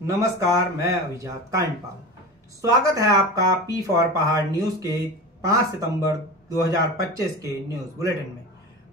नमस्कार, मैं अभिजात कांडपाल। स्वागत है आपका पी फॉर पहाड़ न्यूज के 5 सितंबर 2025 के न्यूज बुलेटिन में।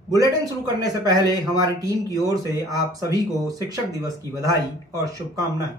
बुलेटिन शुरू करने से पहले हमारी टीम की ओर से आप सभी को शिक्षक दिवस की बधाई और शुभकामनाएं।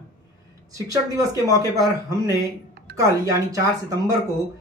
शिक्षक दिवस के मौके पर हमने कल यानी 4 सितंबर को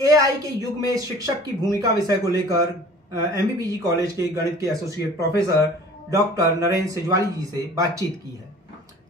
एआई के युग में शिक्षक की भूमिका विषय को लेकर एमबीपीजी कॉलेज के गणित के एसोसिएट प्रोफेसर डॉक्टर नरेंद्र सिजवाली जी से बातचीत की है,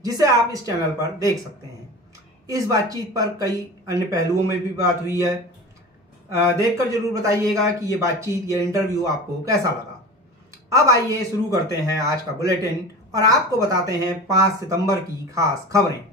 जिसे आप इस चैनल पर देख सकते हैं। इस बातचीत पर कई अन्य पहलुओं में भी बात हुई है। देखकर जरूर बताइएगा कि ये बातचीत, ये इंटरव्यू आपको कैसा लगा। अब आइए शुरू करते हैं आज का बुलेटिन और आपको बताते हैं 5 सितंबर की खास खबरें।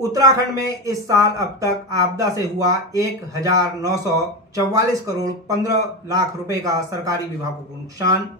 उत्तराखंड में इस साल अब तक आपदा से हुआ 1944 करोड़ 15 लाख रुपए का सरकारी विभागों को नुकसान।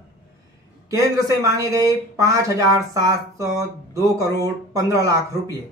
केंद्र से मांगे गए 5,702 करोड़ 15 लाख रुपए।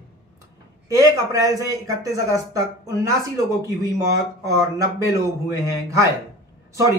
1 अप्रैल से 31 अगस्त तक 79 लोगों की हुई मौत और 90 लोग हुए हैं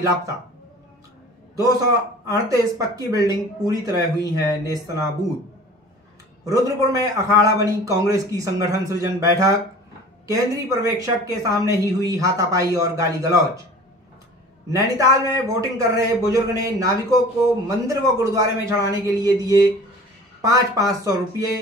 लापता। 238 पक्की बिल्डिंग पूरी तरह हुई है नेस्तनाबूद। रुद्रपुर में अखाड़ा बनी कांग्रेस की संगठन सृजन बैठक। केंद्रीय पर्यवेक्षक के सामने ही हुई हाथापाई और गाली गलौज। नैनीताल में वोटिंग कर रहे बुजुर्ग ने नाविकों को मंदिर व गुरुद्वारे में चढ़ाने के लिए दिए 500 रुपये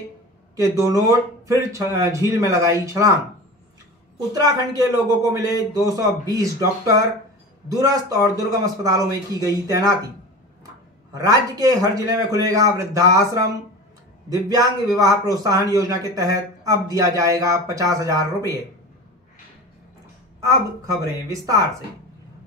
के 2 नोट, फिर झील में लगाई छलांग। उत्तराखंड के लोगों को मिले 220 डॉक्टर। दूरस्थ और दुर्गम अस्पतालों में की गई तैनाती। राज्य के हर जिले में खुलेगा वृद्धाश्रम। दिव्यांग विवाह प्रोत्साहन योजना के तहत अब दिया जाएगा 50,000 रुपये। अब खबरें विस्तार से।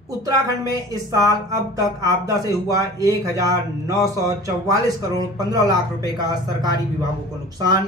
उत्तराखंड में इस साल अब तक आपदा से हुआ 1944 करोड़ 15 लाख रुपए का सरकारी विभागों को नुकसान।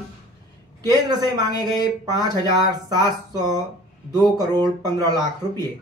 केंद्र से मांगे गए 5,702 करोड़ 15 लाख रुपए।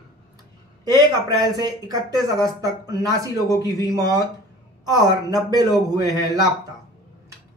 1 अप्रैल से 31 अगस्त तक 79 लोगों की हुई मौत और 90 लोग हुए हैं लापता।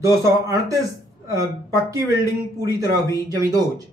238 पक्की बिल्डिंग पूरी तरह हुई जमींदोज।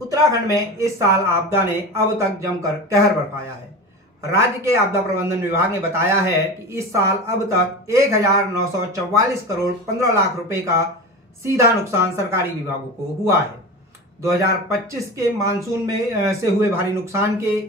उत्तराखंड में इस साल आपदा ने अब तक जमकर कहर बरपाया है। राज्य के आपदा प्रबंधन विभाग ने बताया है कि इस साल अब तक 1944 करोड़ 15 लाख रुपए का सीधा नुकसान सरकारी विभागों को हुआ है। 2025 के मानसून में से हुए भारी नुकसान के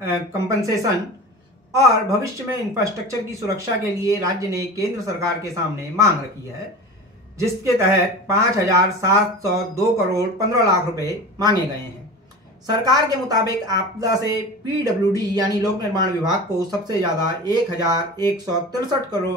कंपनसेशन और भविष्य में इंफ्रास्ट्रक्चर की सुरक्षा के लिए राज्य ने केंद्र सरकार के सामने मांग रखी है, जिसके तहत 5,702 करोड़ 15 लाख रुपए मांगे गए हैं। सरकार के मुताबिक आपदा से पीडब्ल्यूडी यानी लोक निर्माण विभाग को सबसे ज्यादा 1,163 करोड़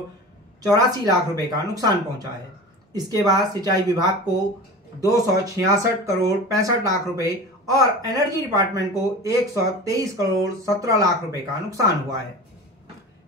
84 लाख रुपए का नुकसान पहुंचा है। इसके बाद सिंचाई विभाग को 266 करोड़ 65 लाख रुपए और एनर्जी डिपार्टमेंट को 123 करोड़ 17 लाख रुपए का नुकसान हुआ है।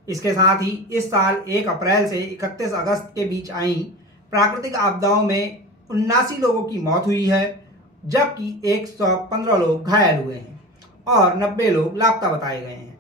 इसके साथ ही इस साल 1 अप्रैल से 31 अगस्त के बीच आई प्राकृतिक आपदाओं में 79 लोगों की मौत हुई है, जबकि 115 लोग घायल हुए हैं और 90 लोग लापता बताए गए हैं।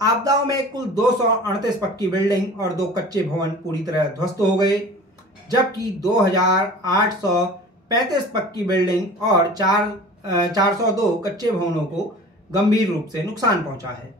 आपदाओं में कुल 238 पक्की बिल्डिंग और 2 कच्चे भवन पूरी तरह ध्वस्त हो गए, जबकि 2,835 पक्की बिल्डिंग और 402 कच्चे भवनों को गंभीर रूप से नुकसान पहुंचा है।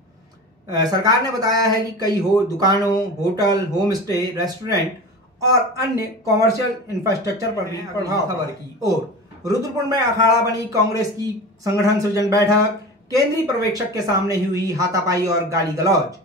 सरकार ने बताया है कि कई दुकानों, होटल, होम स्टे, रेस्टोरेंट और अन्य कॉमर्शियल इंफ्रास्ट्रक्चर पर भी प्रभाव। खबर की ओर। रुद्रपुर में अखाड़ा बनी कांग्रेस की संगठन सृजन बैठक। केंद्रीय पर्यवेक्षक के सामने ही हुई हाथापाई और गाली गलौज।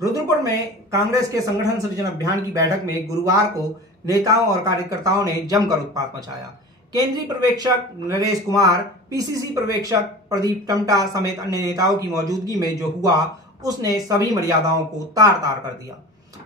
रुद्रपुर में कांग्रेस के संगठन सृजन अभियान की बैठक में गुरुवार को नेताओं और कार्यकर्ताओं ने जमकर उत्पात मचाया। केंद्रीय पर्यवेक्षक नरेश कुमार, पीसीसी पर्यवेक्षक प्रदीप टमटा समेत अन्य नेताओं की मौजूदगी में जो हुआ, उसने सभी मर्यादाओं को तार तार कर दिया।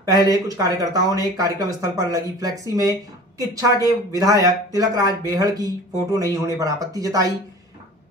पहले कुछ कार्यकर्ताओं ने कार्यक्रम स्थल पर लगी फ्लेक्सी में किच्छा के विधायक तिलकराज बेहड़ की फोटो नहीं होने पर आपत्ति जताई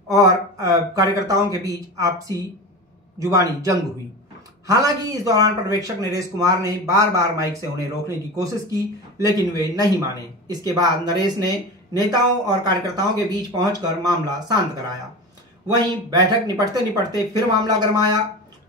और कार्यकर्ताओं के बीच आपसी जुबानी जंग हुई। हालांकि इस दौरान पर्यवेक्षक नरेश कुमार ने बार बार माइक से उन्हें रोकने की कोशिश की, लेकिन वे नहीं माने। इसके बाद नरेश ने नेताओं और कार्यकर्ताओं के बीच पहुंचकर मामला शांत कराया। वहीं बैठक निपटते निपटते फिर मामला गरमाया।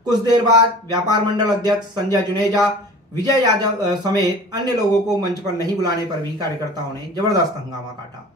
कुछ देर बाद व्यापार मंडल अध्यक्ष संजय जुनेजा, विजय यादव समेत अन्य लोगों को मंच पर नहीं बुलाने पर भी कार्यकर्ताओं ने जबरदस्त हंगामा काटा।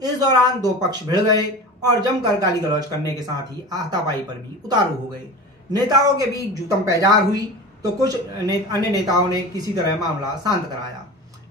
इस दौरान 2 पक्ष भिड़ गए और जमकर गाली गलौज करने के साथ ही हाथापाई पर भी उतारू हो गए। नेताओं के बीच जूतम पैजार हुई तो कुछ अन्य नेताओं ने किसी तरह मामला शांत कराया।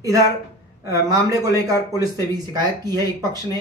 इधर मामले को लेकर पुलिस से भी शिकायत की है एक पक्ष ने।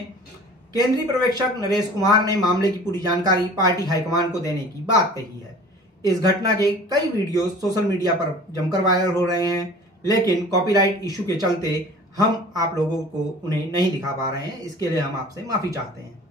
केंद्रीय पर्यवेक्षक नरेश कुमार ने मामले की पूरी जानकारी पार्टी हाईकमान को देने की बात कही है। इस घटना के कई वीडियो सोशल मीडिया पर जमकर वायरल हो रहे हैं, लेकिन कॉपीराइट इशू के चलते हम आप लोगों को उन्हें नहीं दिखा पा रहे हैं। इसके लिए हम आपसे माफी चाहते हैं।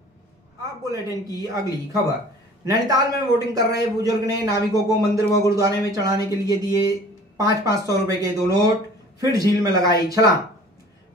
अब बुलेटिन की अगली खबर। नैनीताल में वोटिंग कर रहे बुजुर्ग ने नाविकों को मंदिर व गुरुद्वारे में चढ़ाने के लिए दिए 500-500 रुपए के 2 नोट, फिर झील में लगाई छलांग।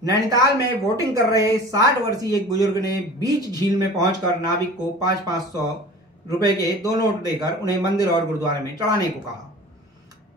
नैनीताल में वोटिंग कर रहे 60 वर्षीय एक बुजुर्ग ने बीच झील में पहुंचकर नाविक को 500-500 रुपए के 2 नोट देकर उन्हें मंदिर और गुरुद्वारे में चढ़ाने को कहा।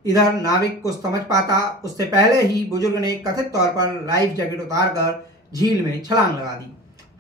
इधर नाविक कुछ समझ पाता उससे पहले ही बुजुर्ग ने कथित तौर पर लाइफ जैकेट उतारकर झील में छलांग लगा दी।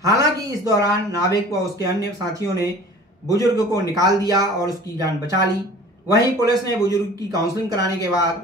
हालांकि इस दौरान नाविक व उसके अन्य साथियों ने बुजुर्ग को निकाल दिया और उसकी जान बचा ली। वहीं पुलिस ने बुजुर्ग की काउंसलिंग कराने के बाद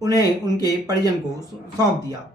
उन्हें उनके परिजन को सौंप दिया।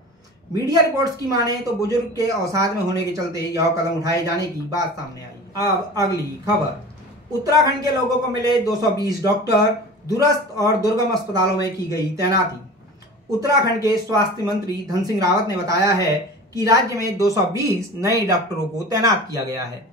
मीडिया रिपोर्ट्स की माने तो बुजुर्ग के अवसाद में होने के चलते यह कदम उठाए जाने की बात सामने आई। अब अगली खबर। उत्तराखंड के लोगों को मिले 220 डॉक्टर, दूरस्थ और दुर्गम अस्पतालों में की गई तैनाती। उत्तराखंड के स्वास्थ्य मंत्री धन सिंह रावत ने बताया है कि राज्य में 220 नए डॉक्टरों को तैनात किया गया है।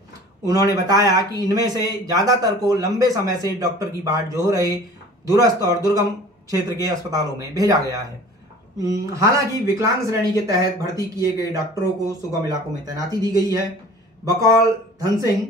उन्होंने बताया कि इनमें से ज्यादातर को लंबे समय से डॉक्टर की बाट जो हो रहे दूरस्थ और दुर्गम क्षेत्र के अस्पतालों में भेजा गया है। हालांकि विकलांग श्रेणी के तहत भर्ती किए गए डॉक्टरों को सुगम इलाकों में तैनाती दी गई है। बकौल धन सिंह,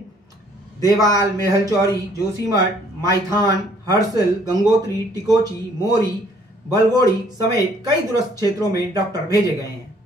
देवाल, मेहलचौरी, जोशीमठ, माइथान, हर्सिल, गंगोत्री, टिकोची, मोरी, बलगोड़ी समेत कई दूरस्थ क्षेत्रों में डॉक्टर भेजे गए हैं।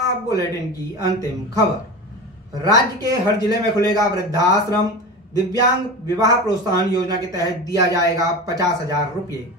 अब बुलेटिन की अंतिम खबर। राज्य के हर जिले में खुलेगा वृद्धाश्रम। दिव्यांग विवाह प्रोत्साहन योजना के तहत दिया जाएगा 50,000 रुपये।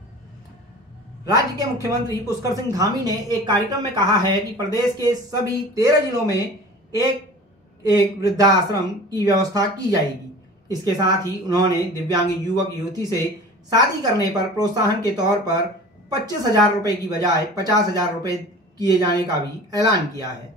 राज्य के मुख्यमंत्री पुष्कर सिंह धामी ने एक कार्यक्रम में कहा है कि प्रदेश के सभी 13 जिलों में एक वृद्धाश्रम की व्यवस्था की जाएगी। इसके साथ ही उन्होंने दिव्यांग युवक युवती से शादी करने पर प्रोत्साहन के तौर पर 25,000 रुपए की बजाय 50,000 रुपए किए जाने का भी ऐलान किया है।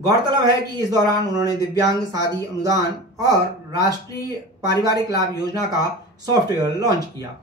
गौरतलब है कि इस दौरान उन्होंने दिव्यांग शादी अनुदान और राष्ट्रीय पारिवारिक लाभ योजना का सॉफ्टवेयर लॉन्च किया।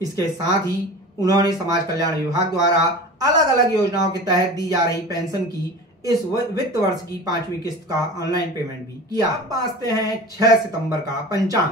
इसके साथ ही उन्होंने समाज कल्याण विभाग द्वारा अलग अलग योजनाओं के तहत दी जा रही पेंशन की इस वित्त वर्ष की 5वीं किस्त का ऑनलाइन पेमेंट भी किया। अब पहुंचते हैं 6 सितंबर का पंचांग।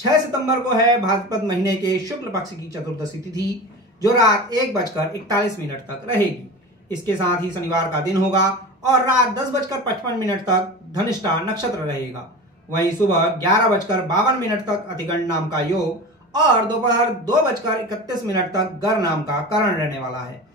6 सितंबर को है भाद्रपद महीने के शुक्ल पक्ष की चतुर्दशी तिथि, जो रात 1:41 तक रहेगी। इसके साथ ही शनिवार का दिन होगा और रात 10:55 तक धनिष्ठा नक्षत्र रहेगा। वहीं सुबह 11:52 तक अतिगंड नाम का योग और दोपहर 2:31 तक गर नाम का करण रहने वाला है।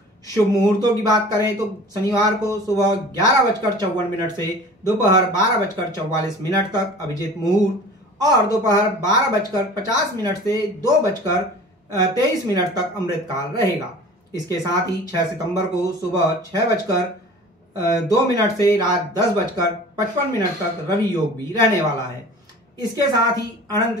शुभ मुहूर्तों की बात करें तो शनिवार को सुबह 11:54 से दोपहर 12:44 तक अभिजीत मुहूर्त और दोपहर 12:50 से 2:23 तक अमृतकाल रहेगा। इसके साथ ही 6 सितंबर को सुबह 6:02 से रात 10:55 तक रवि योग भी रहने वाला है। इसके साथ ही अनंत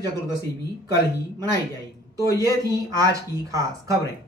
चतुर्दशी भी कल ही मनाई जाएगी। तो ये थी आज की खास खबरें।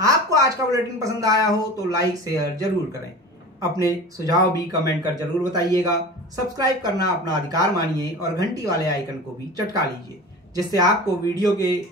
आपको आज का बुलेटिन पसंद आया हो तो लाइक शेयर जरूर करें। अपने सुझाव भी कमेंट कर जरूर बताइएगा। सब्सक्राइब करना अपना अधिकार मानिए और घंटी वाले आइकन को भी चटका लीजिए, जिससे आपको वीडियो के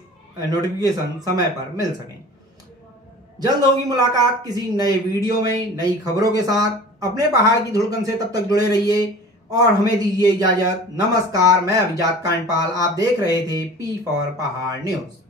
नोटिफिकेशन समय पर मिल सकें। जल्द होगी मुलाकात किसी नए वीडियो में नई खबरों के साथ। अपने पहाड़ की धुड़कन से तब तक जुड़े रहिए और हमें दीजिए इजाजत। नमस्कार, मैं अभिजात कांडपाल। आप देख रहे थे P4 पहाड़ न्यूज।